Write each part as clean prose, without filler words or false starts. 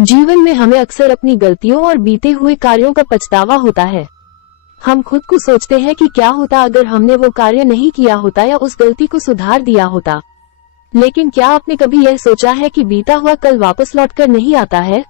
जीवन में हमें अक्सर अपनी गलतियों और बीते हुए कार्यों का पछतावा होता है। हम खुद को सोचते हैं कि क्या होता अगर हमने वो कार्य नहीं किया होता या उस गलती को सुधार दिया होता। लेकिन क्या आपने कभी यह सोचा है कि बीता हुआ कल वापस लौटकर नहीं आता है?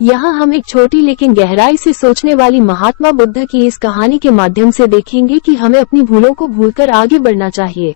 यहाँ हम एक छोटी लेकिन गहराई से सोचने वाली महात्मा बुद्ध की इस कहानी के माध्यम से देखेंगे कि हमें अपनी भूलों को भूलकर आगे बढ़ना चाहिए।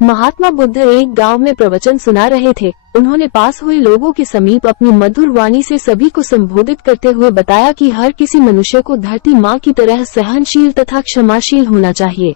महात्मा बुद्ध एक गांव में प्रवचन सुना रहे थे। उन्होंने पास हुए लोगों के समीप अपनी मधुर वाणी से सभी को संबोधित करते हुए बताया कि हर किसी मनुष्य को धरती माँ की तरह सहनशील तथा क्षमाशील होना चाहिए।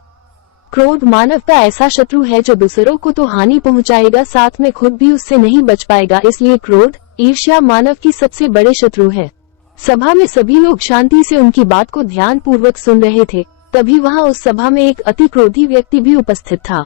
क्रोध मानव का ऐसा शत्रु है जो दूसरों को तो हानि पहुंचाएगा, साथ में खुद भी उससे नहीं बच पाएगा। इसलिए क्रोध, ईर्ष्या मानव की सबसे बड़े शत्रु है। सभा में सभी लोग शांति से उनकी बात को ध्यान पूर्वक सुन रहे थे। तभी वहाँ उस सभा में एक अति क्रोधी व्यक्ति भी उपस्थित था।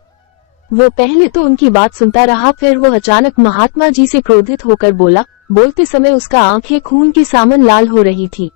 वो पहले तो उनकी बात सुनता रहा, फिर वो अचानक महात्मा जी से क्रोधित होकर बोला। बोलते समय उसका आंखें खून के सामन लाल हो रही थी।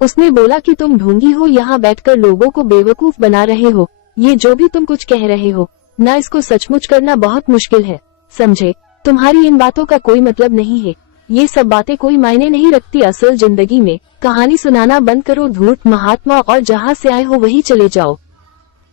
उसने बोला कि तुम ढोंगी हो, यहाँ बैठकर लोगों को बेवकूफ बना रहे हो। ये जो भी तुम कुछ कह रहे हो ना, इसको सचमुच करना बहुत मुश्किल है, समझे? तुम्हारी इन बातों का कोई मतलब नहीं है। ये सब बातें कोई मायने नहीं रखती असल जिंदगी में। कहानी सुनाना बंद करो धूर्त महात्मा, और जहाँ से आए हो वहीं चले जाओ।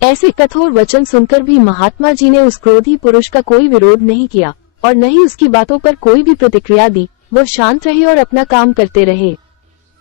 ऐसे कठोर वचन सुनकर भी महात्मा जी ने उस क्रोधी पुरुष का कोई विरोध नहीं किया और न ही उसकी बातों पर कोई भी प्रतिक्रिया दी। वो शांत रहे और अपना काम करते रहे।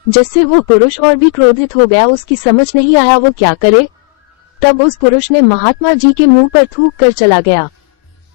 जिससे वो पुरुष और भी क्रोधित हो गया। उसकी समझ नहीं आया वो क्या करे। तब उस पुरुष ने महात्मा जी के मुंह पर थूक कर चला गया।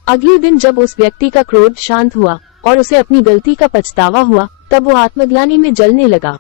अगले दिन जब उस व्यक्ति का क्रोध शांत हुआ और उसे अपनी गलती का पछतावा हुआ, तब वो आत्मग्लानि में जलने लगा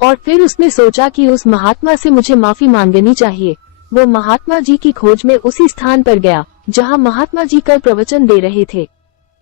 और फिर उसने सोचा कि उस महात्मा से मुझे माफी मांगनी चाहिए। वो महात्मा जी की खोज में उसी स्थान पर गया जहां महात्मा जी कल प्रवचन दे रहे थे।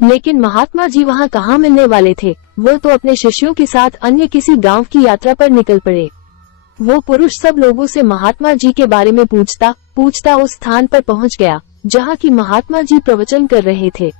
लेकिन महात्मा जी वहां कहाँ मिलने वाले थे। वो तो अपने शिष्यों के साथ अन्य किसी गांव की यात्रा पर निकल पड़े। वो पुरुष सब लोगों से महात्मा जी के बारे में पूछता उस स्थान पर पहुंच गया जहां की महात्मा जी प्रवचन कर रहे थे।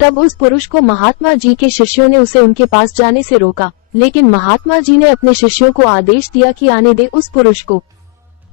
तब उस पुरुष को महात्मा जी के शिष्यों ने उसे उनके पास जाने से रोका, लेकिन महात्मा जी ने अपने शिष्यों को आदेश दिया कि आने दे उस पुरुष को।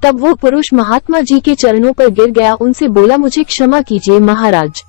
तब वो पुरुष महात्मा जी के चरणों पर गिर गया, उनसे बोला, मुझे क्षमा कीजिए महाराज।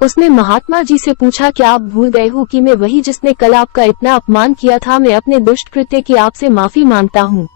उसने महात्मा जी से पूछा, क्या आप भूल गए हो कि मैं वही जिसने कल आपका इतना अपमान किया था? मैं अपने दुष्ट कृत्य की आपसे माफी मांगता हूँ।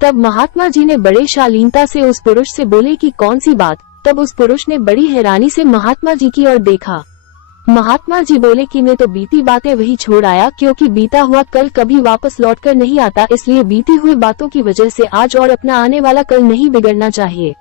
तब महात्मा जी ने बड़े शालीनता से उस पुरुष से बोले कि कौन सी बात? तब उस पुरुष ने बड़ी हैरानी से महात्मा जी की ओर देखा। महात्मा जी बोले कि मैं तो बीती बातें वही छोड़ आया, क्योंकि बीता हुआ कल कभी वापस लौटकर नहीं आता। इसलिए बीती हुई बातों की वजह से आज और अपना आने वाला कल नहीं बिगड़ना चाहिए।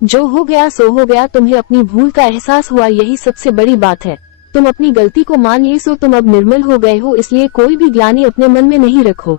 जो हो गया सो हो गया। तुम्हें अपनी भूल का एहसास हुआ, यही सबसे बड़ी बात है। तुम अपनी गलती को मान लिए, सो तुम अब निर्मल हो गए हो। इसलिए कोई भी ग्लानि अपने मन में नहीं रखो।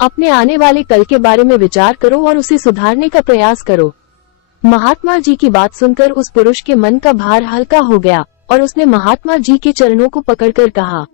अपने आने वाले कल के बारे में विचार करो और उसे सुधारने का प्रयास करो। महात्मा जी की बात सुनकर उस पुरुष के मन का भार हल्का हो गया और उसने महात्मा जी के चरणों को पकड़कर कहा,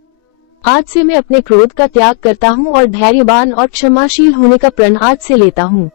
आज से मैं अपने क्रोध का त्याग करता हूँ और धैर्यवान और क्षमाशील होने का प्रण आज से लेता हूँ।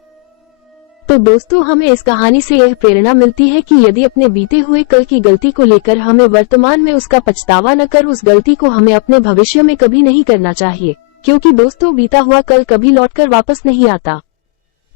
तो दोस्तों, हमें इस कहानी से यह प्रेरणा मिलती है कि यदि अपने बीते हुए कल की गलती को लेकर हमें वर्तमान में उसका पछतावा न कर, उस गलती को हमें अपने भविष्य में कभी नहीं करना चाहिए, क्योंकि दोस्तों बीता हुआ कल कभी लौटकर वापस नहीं आता।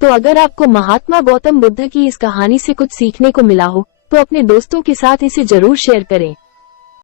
तो अगर आपको महात्मा गौतम बुद्ध की इस कहानी से कुछ सीखने को मिला हो तो अपने दोस्तों के साथ इसे जरूर शेयर करें।